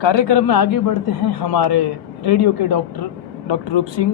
कार्यक्रम में आगे बढ़ते हैं। हमारे रेडियो के डॉक्टर रूप सिंह,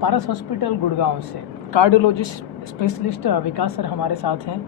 पारस हॉस्पिटल गुड़गांव से कार्डियोलॉजिस्ट स्पेशलिस्ट विकास सर हमारे साथ हैं।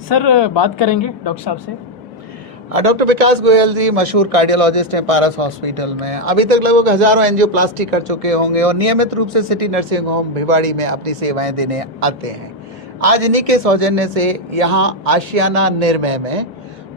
सर बात करेंगे डॉक्टर साहब से। डॉक्टर विकास गोयल जी मशहूर कार्डियोलॉजिस्ट हैं पारस हॉस्पिटल में। अभी तक लगभग हजारों एंजियोप्लास्टी कर चुके होंगे और नियमित रूप से सिटी नर्सिंग होम भिवाड़ी में अपनी सेवाएं देने आते हैं। आज इन्हीं के सौजन्य से यहाँ आशियाना निर्मय में,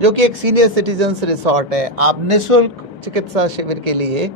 जो कि एक सीनियर सिटीजन्स रिसोर्ट है, आप निःशुल्क चिकित्सा शिविर के लिए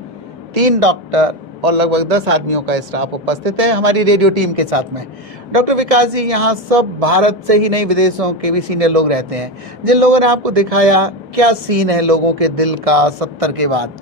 3 डॉक्टर और लगभग 10 आदमियों का स्टाफ उपस्थित है हमारी रेडियो टीम के साथ में। डॉक्टर विकास जी, यहाँ सब भारत से ही नहीं विदेशों के भी सीनियर लोग रहते हैं। जिन लोगों ने आपको दिखाया, क्या सीन है लोगों के दिल का 70 के बाद?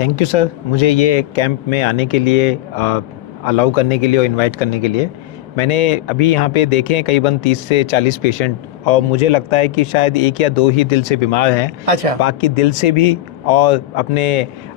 थैंक यू सर, मुझे ये कैंप में आने के लिए अलाउ करने के लिए और इनवाइट करने के लिए। मैंने अभी यहाँ पे देखे हैं करीबन 30 से 40 पेशेंट और मुझे लगता है कि शायद 1 या 2 ही दिल से बीमार हैं। अच्छा। बाकी दिल से भी और अपने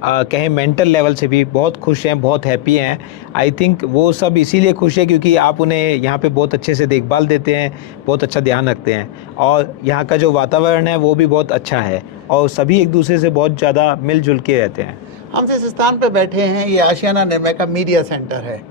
कहें मेंटल लेवल से भी बहुत खुश हैं, बहुत हैप्पी हैं। आई थिंक वो सब इसीलिए खुश है क्योंकि आप उन्हें यहाँ पे बहुत अच्छे से देखभाल देते हैं, बहुत अच्छा ध्यान रखते हैं और यहाँ का जो वातावरण है वो भी बहुत अच्छा है और सभी एक दूसरे से बहुत ज़्यादा मिलजुल के रहते हैं। हम जिस स्थान पर बैठे हैं ये आशियाना निर्मय का मीडिया सेंटर है।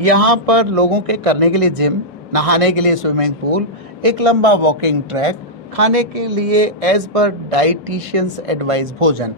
यहाँ पर लोगों के करने के लिए जिम, नहाने के लिए स्विमिंग पूल, एक लंबा वॉकिंग ट्रैक, खाने के लिए एज पर डाइटिशियंस एडवाइस भोजन,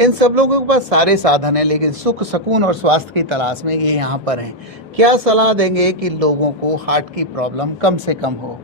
इन सब लोगों के पास सारे साधन है, लेकिन सुख सुकून और स्वास्थ्य की तलाश में ये यहाँ पर हैं। क्या सलाह देंगे कि लोगों को हार्ट की प्रॉब्लम कम से कम हो?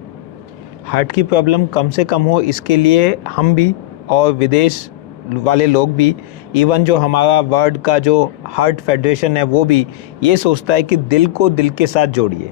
हार्ट की प्रॉब्लम कम से कम हो, इसके लिए हम भी और विदेश वाले लोग भी, इवन जो हमारा वर्ल्ड का जो हार्ट फेडरेशन है वो भी ये सोचता है कि दिल को दिल के साथ जोड़िए,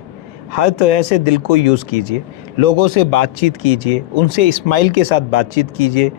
हर तरह से दिल को यूज़ कीजिए, लोगों से बातचीत कीजिए, उनसे स्माइल के साथ बातचीत कीजिए।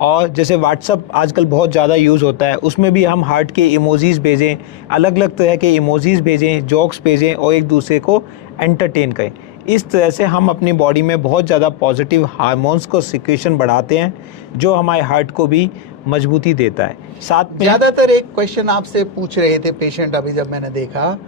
और जैसे व्हाट्सअप आजकल बहुत ज़्यादा यूज़ होता है, उसमें भी हम हार्ट के इमोजीज़ भेजें, अलग अलग तरह के इमोजीज़ भेजें, जोक्स भेजें और एक दूसरे को एंटरटेन करें। इस तरह से हम अपनी बॉडी में बहुत ज़्यादा पॉजिटिव हार्मोन्स को सिक्रेशन बढ़ाते हैं जो हमारे हार्ट को भी मजबूती देता है। साथ में ज़्यादातर एक क्वेश्चन आपसे पूछ रहे थे पेशेंट, अभी जब मैंने देखा,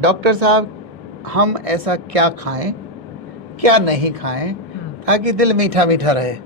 डॉक्टर साहब हम ऐसा क्या खाएं, क्या नहीं खाएं ताकि दिल मीठा मीठा रहे?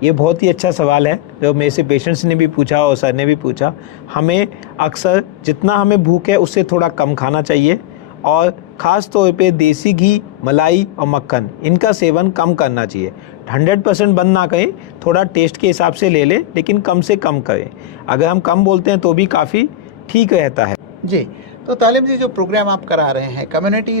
ये बहुत ही अच्छा सवाल है जो मेरे से पेशेंट्स ने भी पूछा और सर ने भी पूछा। हमें अक्सर जितना हमें भूख है उससे थोड़ा कम खाना चाहिए और ख़ास तौर पे देसी घी, मलाई और मक्खन, इनका सेवन कम करना चाहिए। 100% बंद ना करें, थोड़ा टेस्ट के हिसाब से ले लें, लेकिन कम से कम करें। अगर हम कम बोलते हैं तो भी काफ़ी ठीक रहता है। जी, तो तालिम जी, जो प्रोग्राम आप करा रहे हैं कम्युनिटी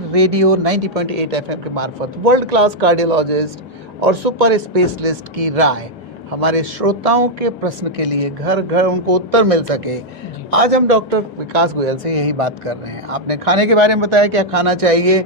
रेडियो 90.8 FM के मार्फत, वर्ल्ड क्लास कार्डियोलॉजिस्ट और सुपर स्पेशलिस्ट की राय हमारे श्रोताओं के प्रश्न के लिए घर घर उनको उत्तर मिल सके, आज हम डॉक्टर विकास गोयल से यही बात कर रहे हैं। आपने खाने के बारे में बताया क्या खाना चाहिए,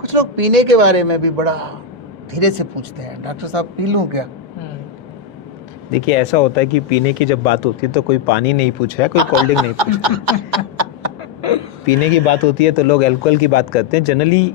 कुछ लोग पीने के बारे में भी बड़ा धीरे से पूछते हैं, डॉक्टर साहब पी लूँ क्या? देखिए, ऐसा होता है कि पीने की जब बात होती है तो कोई पानी नहीं पूछ रहा है, कोई कोल्ड ड्रिंक नहीं पूछ रहा है। पीने की बात होती है तो लोग अल्कोहल की बात करते हैं। जनरली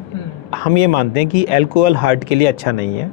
हम ये मानते हैं कि अल्कोहल हार्ट के लिए अच्छा नहीं है,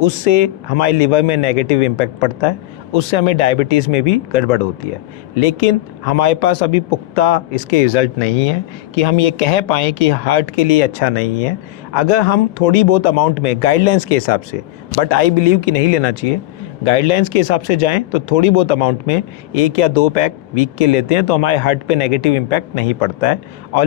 उससे हमारे लिवर में नेगेटिव इम्पैक्ट पड़ता है, उससे हमें डायबिटीज़ में भी गड़बड़ होती है। लेकिन हमारे पास अभी पुख्ता इसके रिज़ल्ट नहीं है कि हम ये कह पाएँ कि हार्ट के लिए अच्छा नहीं है। अगर हम थोड़ी बहुत अमाउंट में गाइडलाइंस के हिसाब से, बट आई बिलीव कि नहीं लेना चाहिए, गाइडलाइंस के हिसाब से जाएं तो थोड़ी बहुत अमाउंट में 1 या 2 पैक वीक के लेते हैं तो हमारे हार्ट पे नेगेटिव इम्पैक्ट नहीं पड़ता है और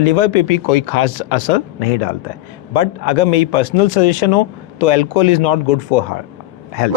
लिवर पे भी कोई खास असर नहीं डालता है। बट अगर मेरी पर्सनल सजेशन हो तो alcohol is not good for health.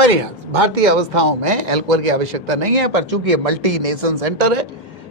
भारतीय अवस्थाओं में अल्कोहल की आवश्यकता नहीं है, पर चूंकि ये मल्टी नेशन सेंटर है,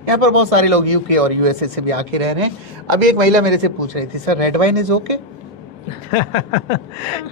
यहाँ पर बहुत सारे लोग यूके और यूएसए से भी आके रह रहे हैं। अभी एक महिला मेरे से पूछ रही थी, sir red wine is okay?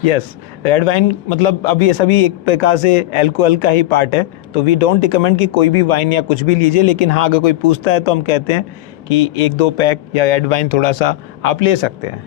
Yes, red wine मतलब अब ये सभी एक प्रकार से अल्कोहल का ही पार्ट है, तो वी डोंट रिकमेंड कि कोई भी वाइन या कुछ भी लीजिए। लेकिन हाँ, अगर कोई पूछता है तो हम कहते हैं कि 1-2 पैक या रेड वाइन थोड़ा सा आप ले सकते हैं।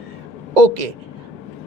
ओके,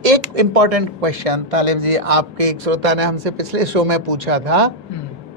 एक इम्पॉर्टेंट क्वेश्चन तालिब जी, आपके एक श्रोता ने हमसे पिछले शो में पूछा था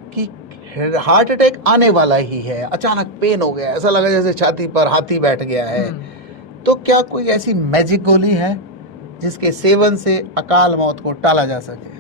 कि हार्ट अटैक आने वाला ही है, अचानक पेन हो गया, ऐसा लगा जैसे छाती पर हाथी बैठ गया है, तो क्या कोई ऐसी मैजिक गोली है जिसके सेवन से अकाल मौत को टाला जा सके?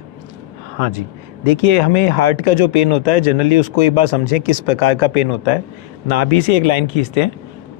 हाँ जी, देखिए, हमें हार्ट का जो पेन होता है जनरली उसको एक बार समझें किस प्रकार का पेन होता है। नाभि से एक लाइन खींचते हैं,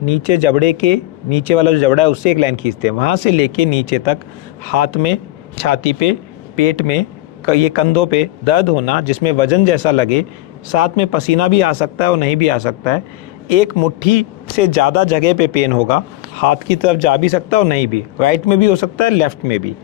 नीचे जबड़े के नीचे वाला जो जबड़ा है उससे एक लाइन खींचते हैं, वहाँ से लेके नीचे तक हाथ में, छाती पे, पेट में ये कंधों पे दर्द होना जिसमें वजन जैसा लगे, साथ में पसीना भी आ सकता है और नहीं भी आ सकता है, एक मुट्ठी से ज़्यादा जगह पे पेन होगा, हाथ की तरफ जा भी सकता है और नहीं भी, राइट में भी हो सकता है, लेफ्ट में भी।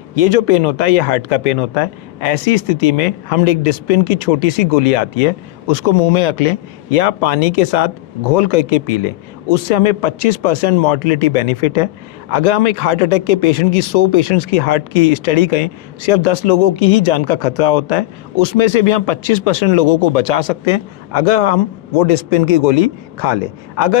ये जो पेन होता है ये हार्ट का पेन होता है। ऐसी स्थिति में हम एक डिस्पिन की छोटी सी गोली आती है, उसको मुंह में रख लें या पानी के साथ घोल करके पी लें, उससे हमें 25% मॉर्टिलिटी बेनिफिट है। अगर हम एक हार्ट अटैक के पेशेंट की 100 पेशेंट्स की हार्ट की स्टडी करें, सिर्फ 10 लोगों की ही जान का खतरा होता है, उसमें से भी हम 25% लोगों को बचा सकते हैं अगर हम वो डिस्पिन की गोली खा लें। अगर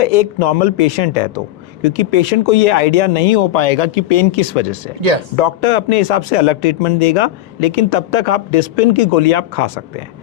एक नॉर्मल पेशेंट है तो, क्योंकि पेशेंट को ये आइडिया नहीं हो पाएगा कि पेन किस वजह से है। Yes. डॉक्टर अपने हिसाब से अलग ट्रीटमेंट देगा, लेकिन तब तक आप डिस्पिन की गोली आप खा सकते हैं।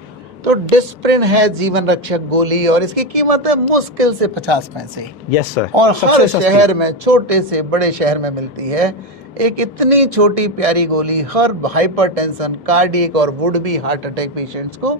तो डिस्प्रिन है जीवन रक्षक गोली और इसकी कीमत है मुश्किल से 50 पैसे। Yes sir. और सबसे हर सस्ती। शहर में, छोटे से बड़े शहर में मिलती है। एक इतनी छोटी प्यारी गोली हर हाइपरटेंशन, कार्डियक और would be heart attack patients को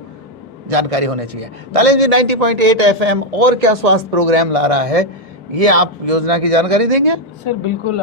जानकारी होनी चाहिए। तालीम जी 90.8 FM और क्या स्वास्थ्य प्रोग्राम ला रहा है, ये आप योजना की जानकारी देंगे? सर बिल्कुल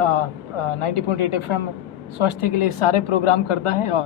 90.8 FM स्वास्थ्य के लिए सारे प्रोग्राम करता है और